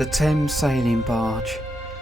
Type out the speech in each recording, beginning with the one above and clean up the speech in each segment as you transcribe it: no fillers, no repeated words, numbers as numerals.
The Thames Sailing Barge,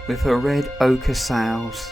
with her red ochre sails,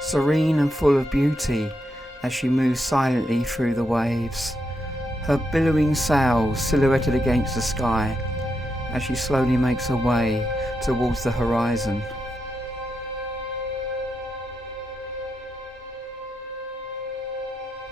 serene and full of beauty as she moves silently through the waves, her billowing sails silhouetted against the sky as she slowly makes her way towards the horizon.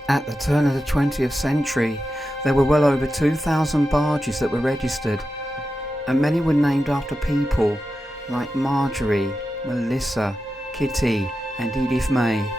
At the turn of the 20th century, there were well over 2,000 barges that were registered, and many were named after people like Marjorie, Melissa, Kitty and Edith May.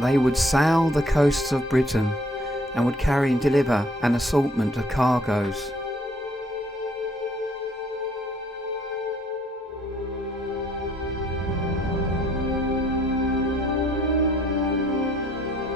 They would sail the coasts of Britain and would carry and deliver an assortment of cargoes.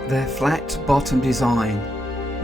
Their flat bottom design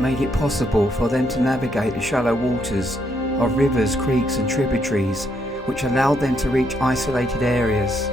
made it possible for them to navigate the shallow waters of rivers, creeks and tributaries, which allowed them to reach isolated areas.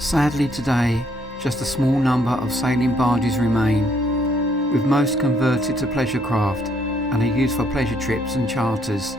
Sadly today, just a small number of sailing barges remain, with most converted to pleasure craft and are used for pleasure trips and charters,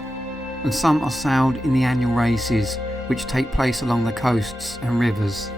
and some are sailed in the annual races which take place along the coasts and rivers.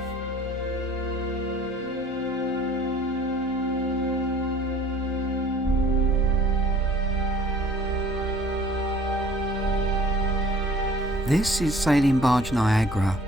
This is Sailing Barge Niagara.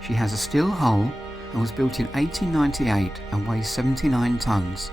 She has a steel hull and was built in 1898 and weighs 79 tonnes.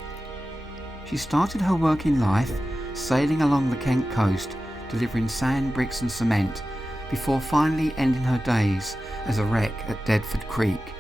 She started her working life sailing along the Kent coast, delivering sand, bricks and cement, before finally ending her days as a wreck at Deadford Creek.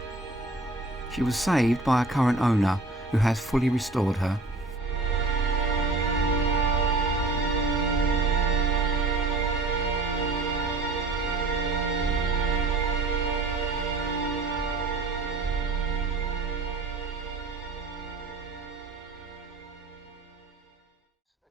She was saved by her current owner, who has fully restored her.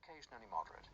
Occasionally moderate.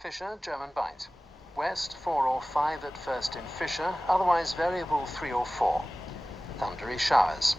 Fisher, German bight. West 4 or 5 at first in Fisher, otherwise variable 3 or 4. Thundery showers.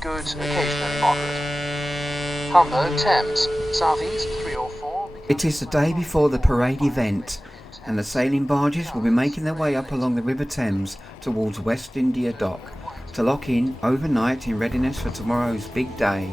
Good, occasionally moderate. Humber, Thames. Southeast 3 or 4. It is the day before the parade event, and the sailing barges will be making their way up along the River Thames towards West India Dock to lock in overnight in readiness for tomorrow's big day.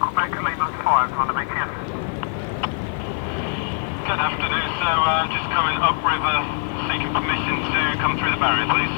Quebec Lima 5, on the big yes. Good afternoon, so just coming upriver, seeking permission to come through the barrier, please.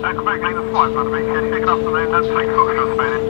Quebec Lima 5, on the big yes. Good afternoon, that's 3 Foxtrot Spanish.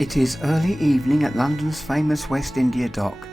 It is early evening at London's famous West India Dock,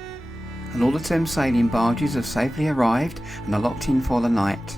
and all the Thames Sailing Barges have safely arrived and are locked in for the night,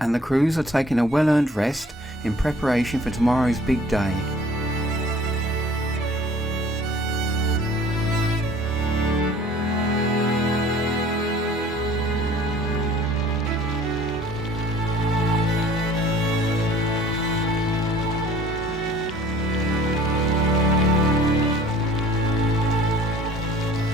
and the crews are taking a well-earned rest in preparation for tomorrow's big day.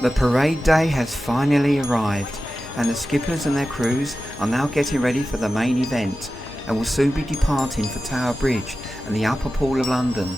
The parade day has finally arrived, and the skippers and their crews are now getting ready for the main event, and will soon be departing for Tower Bridge and the Upper Pool of London.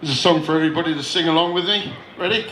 There's a song for everybody to sing along with me. Ready?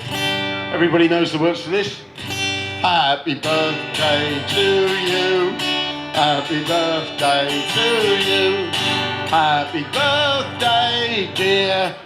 Everybody knows the words to this. Happy birthday to you. Happy birthday to you. Happy birthday, dear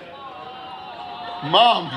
Mum.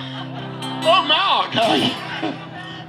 Oh, Mark.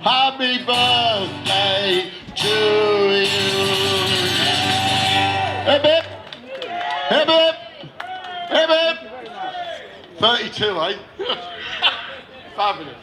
Happy birthday to you. Hip hip. Hip hip. Hip hip. 32, eh? Fabulous.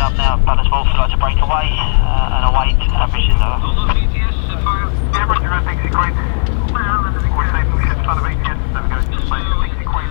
moored up now at Palace Wharf. We'd like to break away and await Aboriginal. Yeah, Roger, Dixie Queen. We're taking the ship's front of ETS. There we go. Dixie Queen.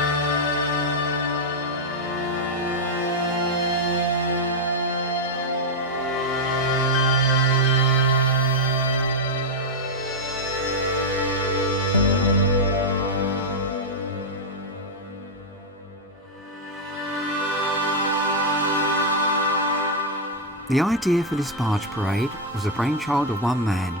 The idea for this barge parade was the brainchild of one man,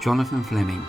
Jonathan Fleming,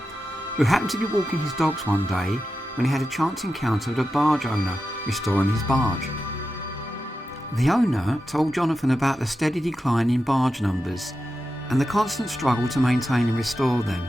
who happened to be walking his dogs one day when he had a chance encounter with a barge owner restoring his barge. The owner told Jonathan about the steady decline in barge numbers and the constant struggle to maintain and restore them.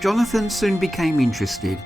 Jonathan soon became interested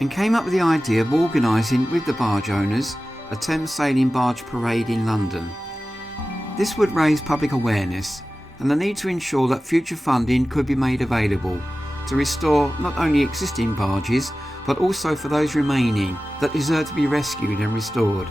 and came up with the idea of organising with the barge owners a Thames Sailing Barge parade in London. This would raise public awareness and the need to ensure that future funding could be made available to restore not only existing barges but also for those remaining that deserve to be rescued and restored.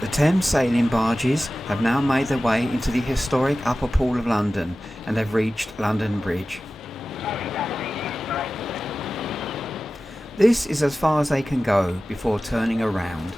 The Thames Sailing Barges have now made their way into the historic Upper Pool of London and have reached London Bridge. This is as far as they can go before turning around.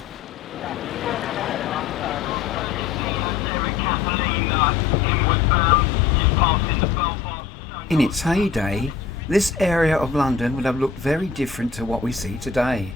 In its heyday, this area of London would have looked very different to what we see today.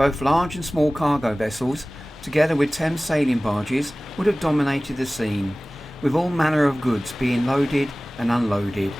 Both large and small cargo vessels, together with Thames Sailing Barges, would have dominated the scene, with all manner of goods being loaded and unloaded.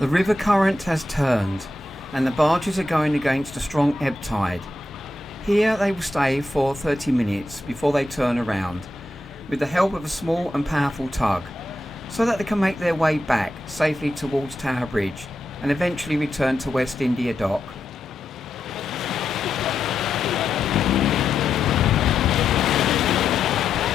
The river current has turned, and the barges are going against a strong ebb tide. Here they will stay for 30 minutes before they turn around, with the help of a small and powerful tug, so that they can make their way back safely towards Tower Bridge and eventually return to West India Dock.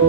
My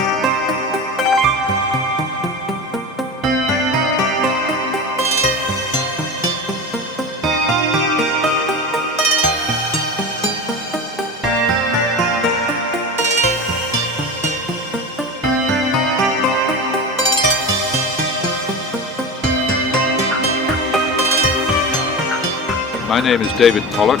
name is David Pollock.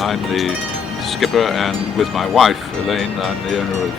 I'm the skipper, and with my wife Elaine, I'm the owner of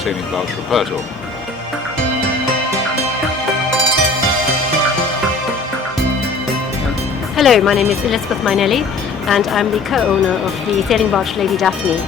Sailing Barge Foundation. Hello, my name is Elizabeth Mainelli, and I'm the co-owner of the Sailing Barge Lady Daphne,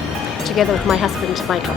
together with my husband Michael.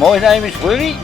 My name is Willie,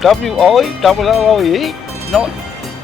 W-I-L-L-I-E, not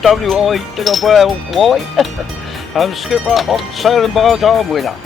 W-I-L-L-Y. I'm skipper of the Sailing Barge Arm Winner.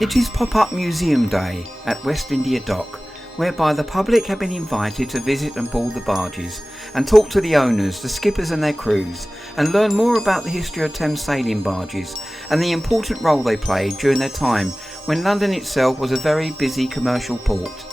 It is Pop-Up Museum Day at West India Dock, whereby the public have been invited to visit and board the barges and talk to the owners, the skippers and their crews, and learn more about the history of Thames Sailing Barges and the important role they played during their time when London itself was a very busy commercial port.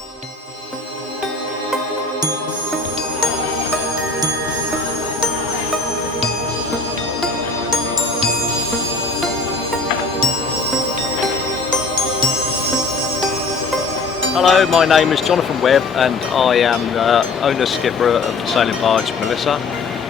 Hello, my name is Jonathan Webb and I am the owner skipper of the sailing barge Melissa.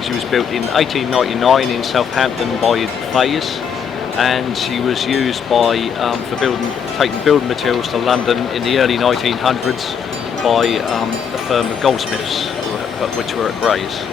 She was built in 1899 in Southampton by Thames, and she was used by taking building materials to London in the early 1900s by the firm of goldsmiths, which were at Grays.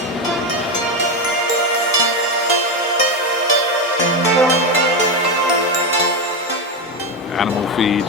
Animal feed,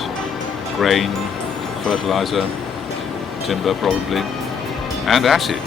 grain, fertiliser, timber probably, and acid.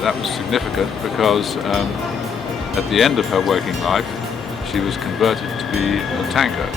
That was significant because at the end of her working life she was converted to be a tanker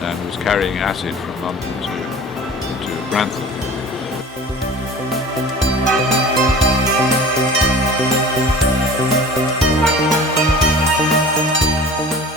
and was carrying acid from London to Grantham.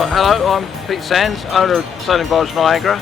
Hello, I'm Pete Sands, owner of Sailing Barge Niagara,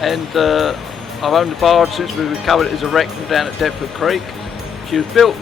and I've owned the barge since we recovered it as a wreck from down at Deptford Creek. She was built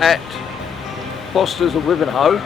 at Foster's of Wivenhoe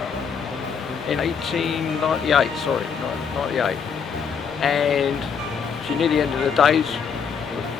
in 1898, and she nearly ended her days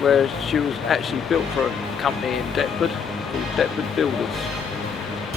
where she was actually built for a company in Deptford called Deptford Builders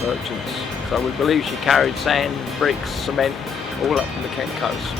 Merchants. So we believe she carried sand, bricks, cement, all up from the Kent coast.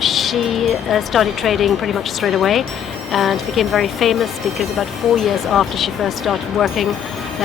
She started trading pretty much straight away and became very famous because about 4 years after she first started working,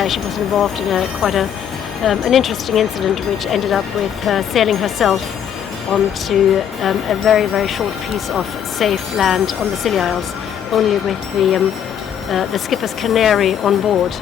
she was involved in an interesting incident which ended up with her sailing herself onto a very, very short piece of safe land on the Scilly Isles, only with the skipper's canary on board.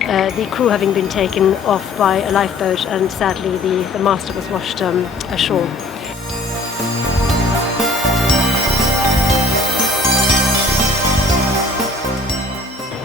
The crew having been taken off by a lifeboat, and sadly the master was washed ashore.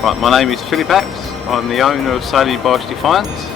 Right, my name is Philip Axe. I'm the owner of Sailing Barge Defiance.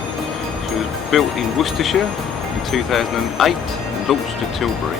She was built in Worcestershire in 2008 and launched to Tilbury.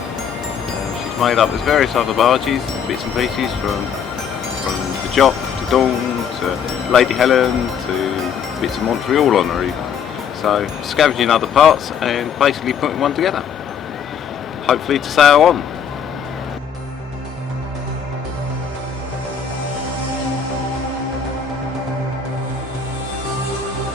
She's made up as various other barges, bits and pieces from the Jock to Dawn Lady Helen to bits of Montreal on her even. So scavenging other parts and basically putting one together, hopefully to sail on.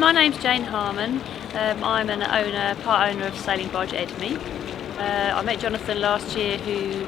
My name's Jane Harmon. I'm part owner of Sailing Barge Edme. I met Jonathan last year, who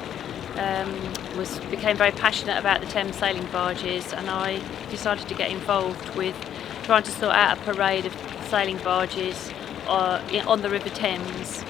became very passionate about the Thames Sailing Barges, and I decided to get involved with trying to sort out a parade of sailing barges on the River Thames.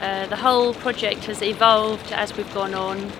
The whole project has evolved as we've gone on,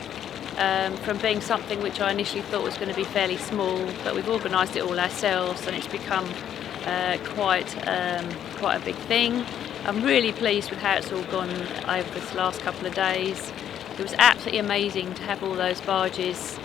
from being something which I initially thought was going to be fairly small, but we've organised it all ourselves and it's become quite a big thing. I'm really pleased with how it's all gone over this last couple of days. It was absolutely amazing to have all those barges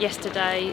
yesterday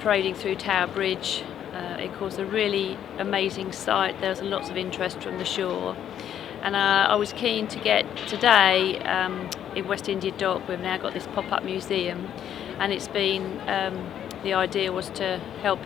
parading through Tower Bridge. It caused a really amazing sight. There was lots of interest from the shore, and I was keen to get today in West India Dock. We've now got this pop-up museum, and it's been the idea was to help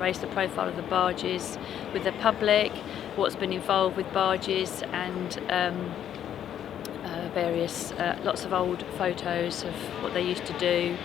raise the profile of the barges with the public, what's been involved with barges, and lots of old photos of what they used to do,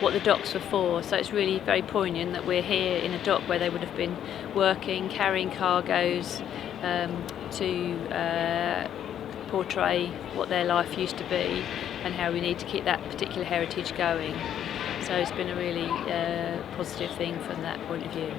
what the docks were for. So it's really very poignant that we're here in a dock where they would have been working, carrying cargoes, to portray what their life used to be and how we need to keep that particular heritage going. So it's been a really positive thing from that point of view.